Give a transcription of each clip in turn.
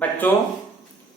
बच्चों,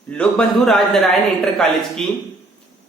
लोक बंधु राजनारायण इंटर कॉलेज की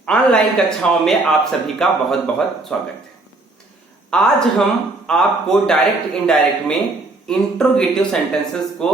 ऑनलाइन कक्षाओं में आप सभी का बहुत बहुत स्वागत है। आज हम आपको डायरेक्ट इनडायरेक्ट में इंट्रोगेटिव सेंटेंसेस को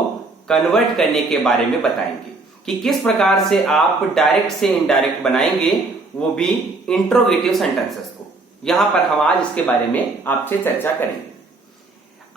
कन्वर्ट करने के बारे में बताएंगे कि किस प्रकार से आप डायरेक्ट से इनडायरेक्ट बनाएंगे, वो भी इंट्रोगेटिव सेंटेंसेस को। यहां पर हम आज इसके बारे में आपसे चर्चा करेंगे।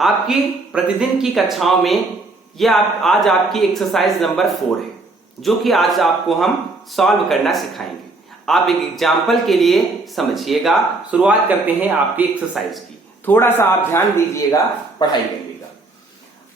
आपकी प्रतिदिन की कक्षाओं में आज आपकी एक्सरसाइज नंबर 4 है, जो कि आज आपको हम सॉल्व करना सिखाएंगे। आप एक एग्जाम्पल के लिए समझिएगा। शुरुआत करते हैं आपकी एक्सरसाइज की। थोड़ा सा आप ध्यान दीजिएगा, पढ़ाई करिएगा।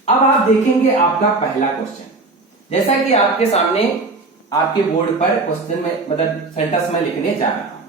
अब आप देखेंगे आपका पहला क्वेश्चन, जैसा कि आपके सामने आपके बोर्ड पर क्वेश्चन में मतलब सेंटेंस में लिखने जा रहा हूं।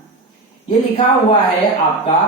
ये लिखा हुआ है आपका,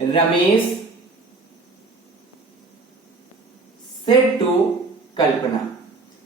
रमेश सेड टू कल्पना।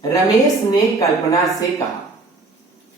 रमेश ने कल्पना से कहा।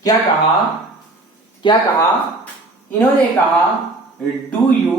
क्या कहा? इन्होंने कहा do you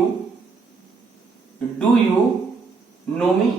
know me?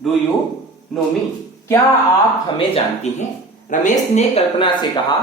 Do you know me? क्या आप हमें जानती हैं? रमेश ने कल्पना से कहा,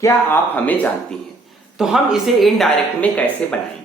क्या आप हमें जानती हैं? तो हम इसे इनडायरेक्ट में कैसे बनाएंगे?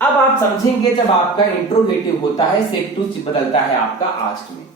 अब आप समझेंगे, जब आपका इंट्रोगेटिव होता है, सेड टू बदलता है आपका आस्क्ड में,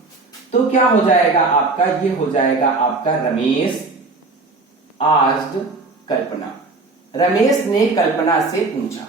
तो क्या हो जाएगा आपका? ये हो जाएगा आपका रमेश आस्क्ड कल्पना। रमेश ने कल्पना से पूछा।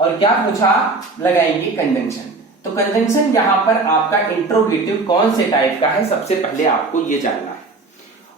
और क्या पूछा? लगाएंगे कंजंक्शन। तो कंजंक्शन यहां पर आपका इंट्रोगेटिव कौन से टाइप का है, सबसे पहले आपको ये जानना है।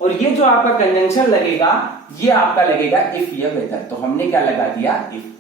और ये जो आपका कंजंक्शन लगेगा, ये आपका लगेगा इफ या वेदर। तो हमने क्या लगा दिया? इफ।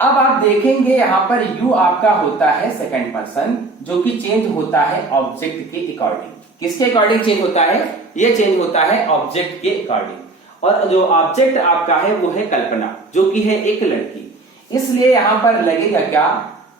अब आप देखेंगे यहां पर यू आपका होता है सेकंड पर्सन, जो कि चेंज होता है ऑब्जेक्ट के अकॉर्डिंग। किसके अकॉर्डिंग चेंज होता है? ये चेंज होता है ऑब्जेक्ट के अकॉर्डिंग। और जो ऑब्जेक्ट आपका है वो है कल्पना, जो कि है एक लड़की। इसलिए यहां पर लगेगा क्या?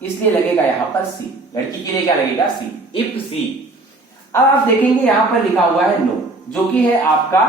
इसलिए लगेगा यहां पर सी। लड़की के लिए क्या लगेगा? सी। इफ सी। अब आप देखेंगे यहां पर लिखा हुआ है नो, जो कि है आपका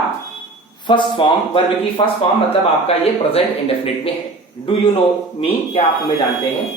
फर्स्ट फॉर्म, वर्ब की फर्स्ट फॉर्म, मतलब आपका ये प्रेजेंट इंडेफिनिट में है। Do you know me? क्या आप हमें जानते हैं?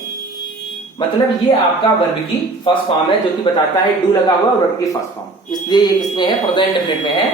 मतलब ये आपका वर्ब की फर्स्ट फॉर्म है, जो कि बताता है डू लगा हुआ वर्ब की फर्स्ट फॉर्म। इसलिए ये किसमें है? प्रेजेंट इंडेफिनिट में है।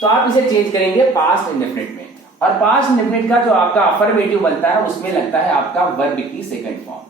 तो आप इसे चेंज करेंगे पास्ट इंडेफिनिट में। और पास्ट इंडेफिनिट का जो आपका अफर्मेटिव बनता है, उसमें लगता है आपका वर्ब की सेकंड फॉर्म।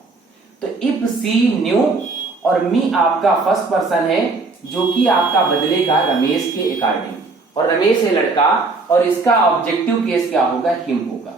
तो इफ सी न्यू, और मी आपका फर्स्ट पर्सन है, जो कि आपका बदलेगा रमेश के अकॉर्डिंग। और रमेश है लड़का, और इसका ऑब्जेक्टिव केस क्या होगा? हिम होगा।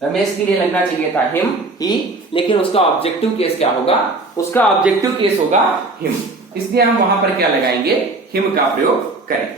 रमेश के लिए लगना चाहिए था हिम, ही, लेकिन उसका ऑब्जेक्टिव केस क्या होगा? उसका ऑब्जेक्टिव केस होगा हिम। इसलिए हम वहां पर क्या लगाएंगे? हिम का प्रयोग करें।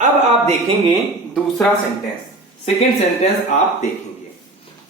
अब आप देखेंगे दूसरा सेंटेंस, सेकेंड सेंटेंस आप देखेंगे।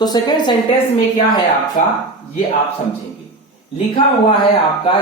तो सेकेंड सेंटेंस में क्या है आपका, ये आप समझेंगे। लिखा हुआ है आपका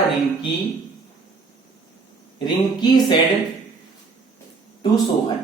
रिंकी सेड टू सोहन।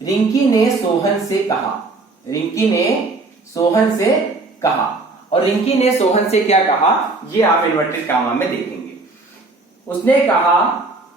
रिंकी ने सोहन से कहा। रिंकी ने सोहन से कहा। और रिंकी ने सोहन से क्या कहा, ये आप इन्वर्टेड कामा में देखेंगे। उसने कहा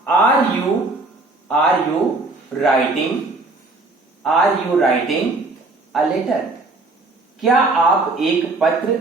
are you writing a letter? क्या आप एक पत्र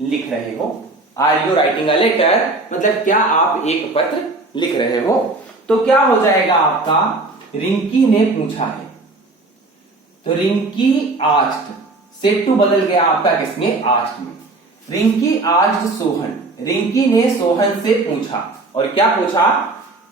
लिख रहे हो? Are you writing a letter मतलब क्या आप एक पत्र लिख रहे हो? तो क्या हो जाएगा आपका? रिंकी ने पूछा है, तो रिंकी आस्क्ड। सेड टू बदल गया आपका किसमें? आस्क्ड में। रिंकी आस्क्ड सोहन। रिंकी ने सोहन से पूछा। और क्या पूछा?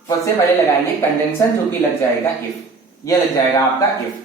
सबसे पहले लगाएंगे कंजंक्शन, जो कि लग जाएगा इफ। यह लग जाएगा आपका इफ।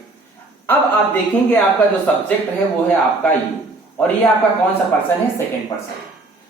अब आप देखेंगे आपका जो सब्जेक्ट है वो है आपका यू, और ये आपका कौन सा पर्सन है? Second person.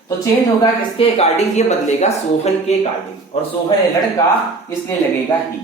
तो चेंज होगा किसके अकॉर्डिंग? ये बदलेगा सोहन के अकॉर्डिंग। और सोहन है लड़का, इसलिए लगेगा ही।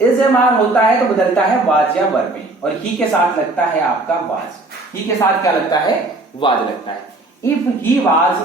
इस्तेमाल होता है तो बदलता है वाज या वर्ब में, और ही के साथ लगता है आपका वाज। ही के साथ क्या लगता है? वाज लगता है। इफ ही वाज,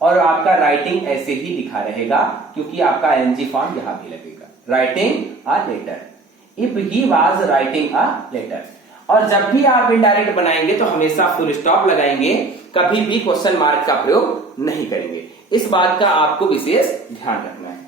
और आपका राइटिंग ऐसे ही लिखा रहेगा, क्योंकि आपका एनजी फॉर्म यहां भी लगेगा, writing a letter. If he was writing a letter. और जब भी आप इनडायरेक्ट बनाएंगे तो हमेशा फुल स्टॉप लगाएंगे, कभी भी क्वेश्चन मार्क का प्रयोग नहीं करेंगे। इस बात का आपको विशेष ध्यान रखना है।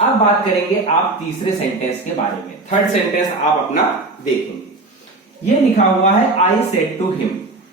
अब बात करेंगे आप तीसरे सेंटेंस के बारे में। थर्ड सेंटेंस आप अपना देखेंगे। ये लिखा हुआ है आई सेड टू हिम।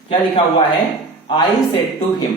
क्या लिखा हुआ है? आई सेड टू हिम,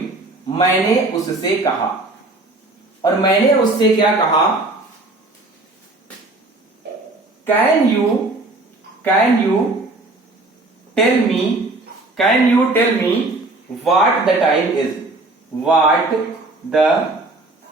मैंने उससे कहा। और मैंने उससे क्या कहा? Can you tell me what the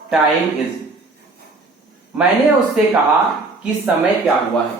time is. मैंने उससे कहा कि समय क्या हुआ है।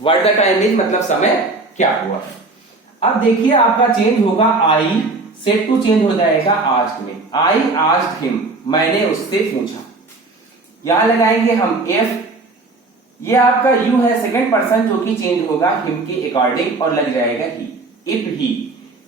व्हाट द टाइम इज मतलब समय क्या हुआ है। अब देखिए आपका चेंज होगा आई से टू चेंज हो जाएगा आस्क्ड में। आई आस्क्ड हिम, मैंने उससे पूछा। यहां लगाएंगे हम इफ, ये आपका यू है सेकंड पर्सन जो कि चेंज होगा हिम के अकॉर्डिंग और लग जाएगा ही। इफ ही,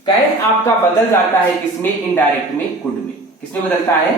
कैन आपका बदल जाता है किसमें, इनडायरेक्ट में, कुड में। किसमें बदलता है,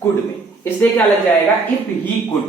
कुड में, इसलिए क्या लग जाएगा इफ ही कुड।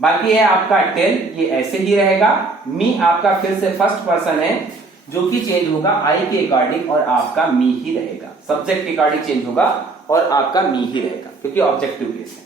बाकी है आपका टेल, ये ऐसे ही रहेगा। मी आपका फिर से फर्स्ट पर्सन है जो कि चेंज होगा आई के अकॉर्डिंग और आपका मी ही रहेगा। सब्जेक्ट के अकॉर्डिंग चेंज होगा और आपका मी ही रहेगा क्योंकि ऑब्जेक्टिव केस है।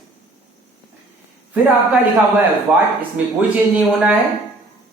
फिर आपका लिखा हुआ है व्हाट, इसमें कोई चेंज नहीं होना है।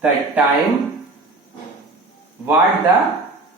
The time, what the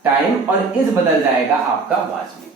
time और इज बदल जाएगा आपका वाज में।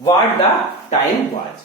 What the time was.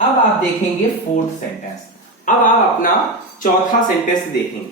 अब आप देखेंगे फोर्थ सेंटेंस। अब आप अपना चौथा सेंटेंस देखेंगे।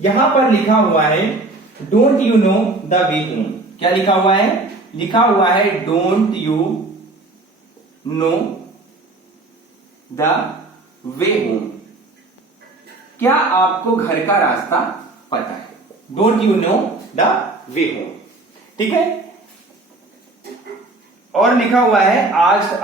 यहां पर लिखा हुआ है don't you know the way home. क्या लिखा हुआ है, लिखा हुआ है don't you know the way home. क्या आपको घर का रास्ता पता है। Don't you know the way home, ठीक है। और लिखा हुआ है आस्क्ड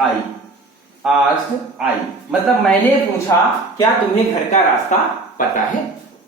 आई, मतलब मैंने पूछा क्या तुम्हें घर का रास्ता पता है।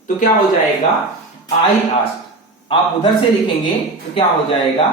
तो क्या हो जाएगा आई आस्क्ड। आप उधर से लिखेंगे तो क्या हो जाएगा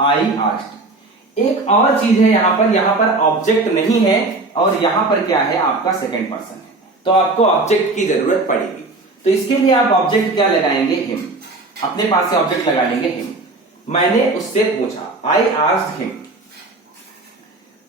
आई आस्क्ड। एक और चीज है यहां पर ऑब्जेक्ट नहीं है और यहां पर क्या है आपका सेकंड पर्सन है, तो आपको ऑब्जेक्ट की जरूरत पड़ेगी। तो इसके लिए आप ऑब्जेक्ट क्या लगाएंगे, हिम। अपने पास से ऑब्जेक्ट लगा लेंगे हिम। मैंने उससे पूछा, आई आस्क्ड हिम।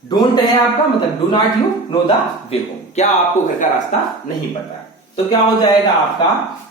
डोंट है आपका मतलब do not you know the way home, क्या आपको घर का रास्ता नहीं पता है। तो क्या हो जाएगा आपका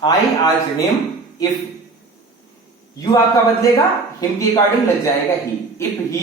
I asked him if. You आपका बदलेगा हिम के अकॉर्डिंग लग जाएगा ही। इफ ही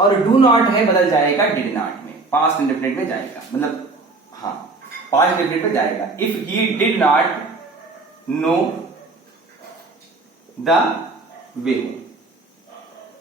और डू नॉट है बदल जाएगा डिड नॉट में, पास्ट इंडेफिनिट में जाएगा, मतलब हाँ पास्ट इंडेफिनिट में जाएगा। If he did not know the way home,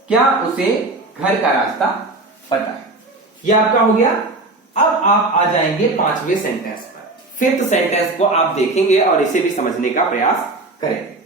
क्या उसे घर का रास्ता पता है। ये आपका हो गया। अब आप आ जाएंगे पांचवें सेंटेंस पर। फिफ्थ सेंटेंस को आप देखेंगे और इसे भी समझने का प्रयास करेंगे।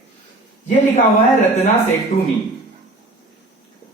ये लिखा हुआ है Ratna said to me.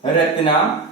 Ratna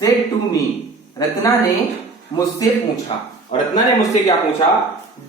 said to me, Ratna ने मुझसे पूछा। और रत्ना ने मुझसे क्या पूछा,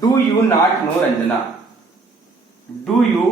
do you not know Ranjana. Do you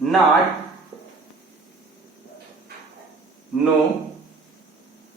not know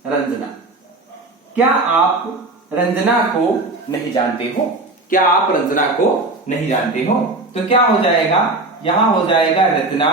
Ranjana, क्या आप रंजना को नहीं जानते हो। क्या आप रंजना को नहीं जानते हो। तो क्या हो जाएगा, यहां हो जाएगा रत्ना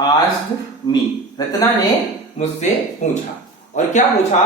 आस्क्ड मी, रत्ना ने मुझसे पूछा। और क्या पूछा,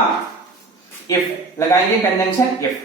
इफ लगाएंगे कंजंक्शन इफ।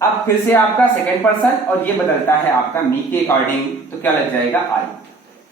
अब फिर से आपका सेकंड पर्सन और ये बदलता है आपका मी के अकॉर्डिंग, तो क्या लग जाएगा आई।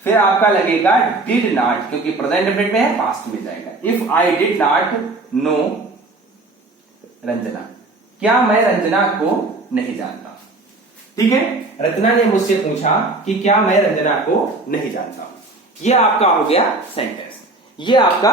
फिर आपका लगेगा डिड नॉट, क्योंकि प्रेजेंट इंडेफिनिट में है पास्ट में जाएगा। If I did not know Ranjana, क्या मैं रंजना को नहीं जानता। ठीक है, रत्ना ने मुझसे पूछा कि क्या मैं रंजना को नहीं जानता हूं। यह आपका हो गया सेंटेंस। ये आपका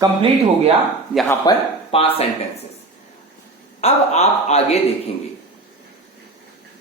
कंप्लीट हो गया यहां पर 5 सेंटेंसेस। अब आप आगे देखेंगे,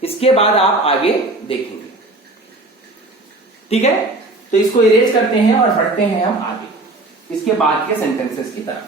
इसके बाद आप आगे देखेंगे। ठीक है, तो इसको इरेज करते हैं और बढ़ते हैं हम आगे इसके बाद के सेंटेंसेस की तरफ।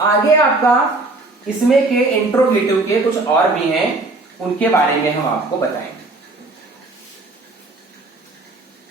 आगे आपका इसमें के इंट्रोगेटिव के कुछ और भी हैं, उनके बारे में हम आपको बताएंगे।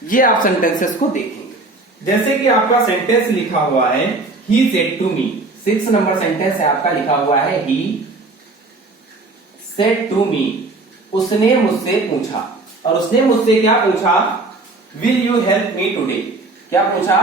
ये आप सेंटेंसेस को देखेंगे। जैसे कि आपका सेंटेंस लिखा हुआ है he said to me, 6 number sentence है आपका, लिखा हुआ है ही सेड टू मी, उसने मुझसे पूछा। और उसने मुझसे क्या पूछा, will you help me today. क्या पूछा,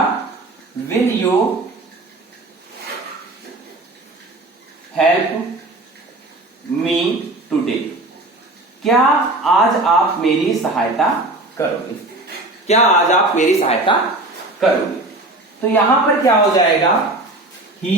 will you help me today, क्या आज आप मेरी सहायता करोगे। क्या आज आप मेरी सहायता करोगे। तो यहां पर क्या हो जाएगा, ही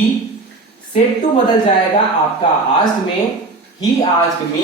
सेड टू बदल जाएगा आपका आस्क्ड में, ही आस्क्ड मी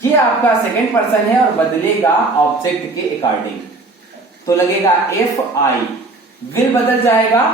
ये आपका सेकंड पर्सन है और बदलेगा ऑब्जेक्ट के अकॉर्डिंग, तो लगेगा एफ आई, विल बदल जाएगा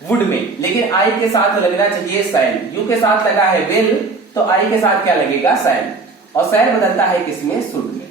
वुड में, लेकिन आई के साथ लगना चाहिए सैल। यू के साथ लगा है विल, तो आई के साथ क्या लगेगा सैल, और सैल बदलता है किसमें, शुड में।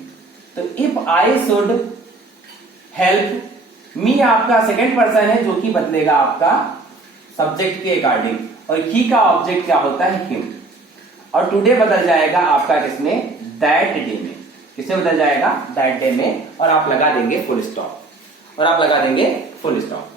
तो if I should help me आपका सेकंड पर्सन है जो कि बदलेगा आपका सब्जेक्ट के अकॉर्डिंग, और ही का ऑब्जेक्ट क्या होता है, हिम। और टुडे बदल जाएगा आपका किसमें, दैट डे में। किसमें बदल जाएगा, दैट डे में, और आप लगा देंगे फुल स्टॉप, और आप लगा देंगे फुल स्टॉप।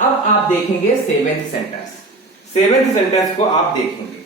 अब आप देखेंगे सेवेंथ सेंटेंस। सेवेंथ सेंटेंस को आप देखेंगे,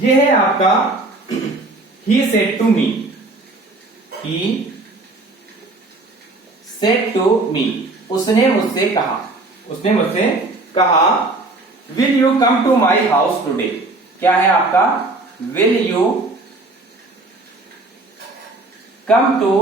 ये है आपका he said to me, he said to me, उसने मुझसे कहा, उसने मुझसे कहा, will you come to my house today. क्या है आपका, will you come to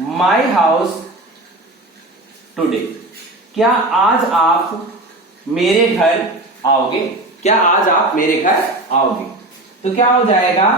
my house today. क्या आज आप मेरे घर आओगे, क्या आज आप मेरे घर आओगे। तो क्या हो जाएगा,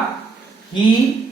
he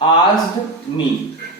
asked me,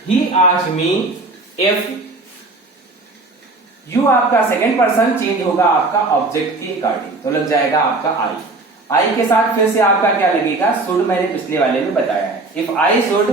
he asked me if you आपका सेकंड पर्सन चेंज होगा आपका ऑब्जेक्ट के अकॉर्डिंग, तो लग जाएगा आपका आई। आई के साथ फिर से आपका क्या लगेगा, शुड, मैंने पिछले वाले में बताया है। If I should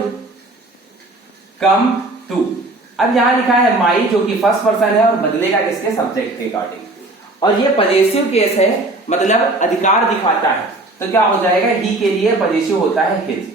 come to, अब यहां लिखा है माई जो कि फर्स्ट पर्सन है और बदलेगा किसके, सब्जेक्ट के अकॉर्डिंग, और ये पजेसिव केस है, मतलब अधिकार दिखाता है, तो क्या हो जाएगा, ही के लिए पजेसिव होता है हिज,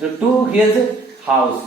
तो टू हिज हाउस,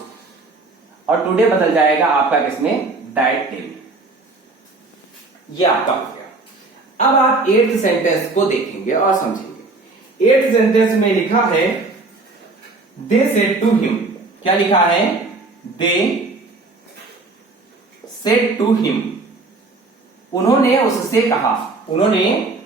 और टुडे बदल जाएगा आपका किसमें, दैट डे में। ये आपका हो गया। अब आप एट्थ सेंटेंस को देखेंगे और समझेंगे। एट्थ सेंटेंस में लिखा है दे सेड टू हिम। क्या लिखा है, दे सेड टू हिम, उन्होंने उससे कहा, उन्होंने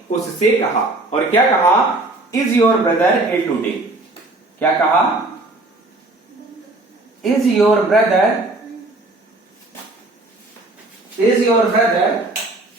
उससे कहा, और क्या कहा, is your brother ill today. क्या कहा, is your brother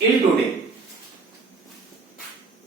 ill today,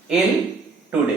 ill today.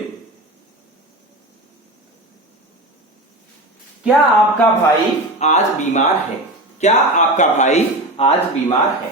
क्या आपका भाई आज बीमार है, क्या आपका भाई आज बीमार है।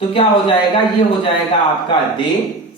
तो क्या हो जाएगा, ये हो जाएगा आपका दे,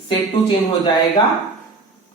सेड टू चेंज हो जाएगा,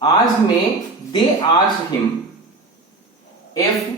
आज में they asked him if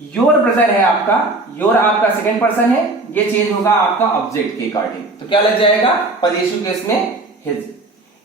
your brother है आपका, योर आपका सेकंड पर्सन है, ये चेंज होगा आपका ऑब्जेक्ट के अकॉर्डिंग, तो क्या लग जाएगा, पजेसिव केस में his.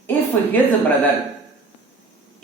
If his brother,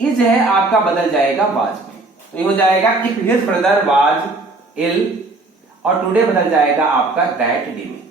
is है आपका बदल जाएगा वाज में, तो ये हो जाएगा if his brother was ill, और टुडे बदल जाएगा आपका दैट डे में।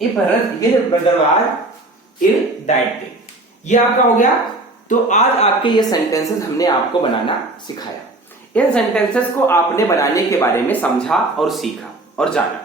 If his brother was ill that day, ये आपका हो गया। तो आज आपके ये सेंटेंसेस हमने आपको बनाना सिखाया। इन सेंटेंसेस को आपने बनाने के बारे में समझा और सीखा और जाना।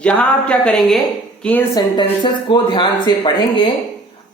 यहां आप क्या करेंगे कि इन सेंटेंसेस को ध्यान से पढ़ेंगे,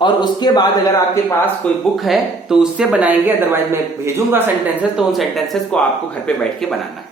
और उसके बाद अगर आपके पास कोई बुक है तो उससे बनाएंगे, अदरवाइज मैं भेजूंगा सेंटेंसेस, तो उन सेंटेंसेस को आपको घर पे बैठ के बनाना है,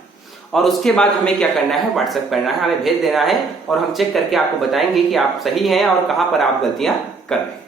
और उसके बाद हमें क्या करना है, व्हाट्सएप करना है, हमें भेज देना है, और हम चेक करके आपको बताएंगे कि आप सही हैं और कहां पर आप गलतियां कर रहे हैं,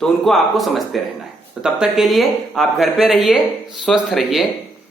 तो उनको आपको समझते रहना है। तो तब तक के लिए आप घर पे रहिए, स्वस्थ रहिए।